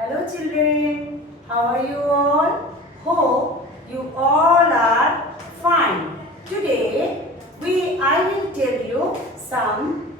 Hello children, how are you all? Hope you all are fine. Today I will tell you some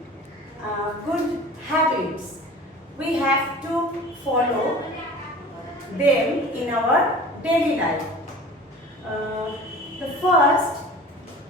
good habits. We have to follow them in our daily life. The first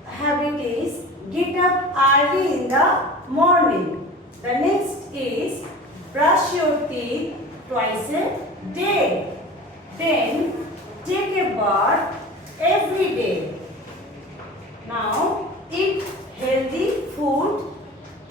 habit is get up early in the morning. The next is brush your teeth twice a day. Then take a bath every day. Now eat healthy food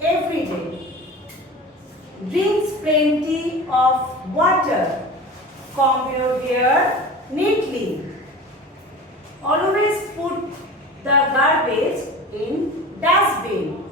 every day. Drink plenty of water. Comb your hair neatly. Always put the garbage in dustbin.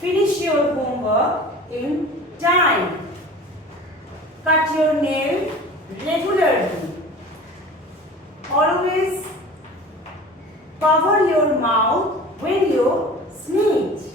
Finish your homework in time. Cut your nail regularly. Always cover your mouth when you sneeze.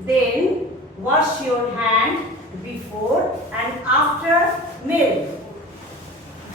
Then wash your hand before and after meal.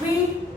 We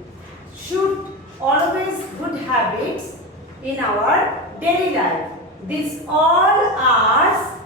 should always good habits in our daily life. These all are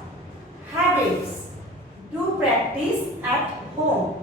habits to practice at home.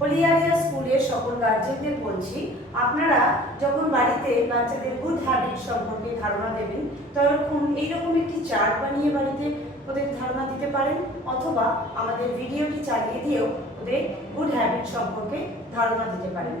হলিয়ারিয়া স্কুলের সকল গার্জেনদের বলছি, আপনারা যখন বাড়িতে বাচ্চাদের good habit সম্পর্কে ধারণা দেবেন তখন এইরকম একটি চার্ট বানিয়ে বাড়িতে ওদের ধারণা দিতে পারেন, অথবা আমাদের ভিডিওটি চালিয়ে দিয়েও ওদের গুড হ্যাবিট সম্পর্কে ধারণা দিতে পারেন।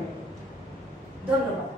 ধন্যবাদ।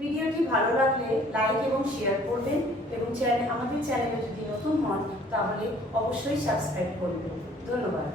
ভিডিওটি ভালো লাগলে লাইক এবং শেয়ার করবেন এবং আমাদের চ্যানেলে যদি নতুন হন তাহলে অবশ্যই সাবস্ক্রাইব করবেন। ধন্যবাদ।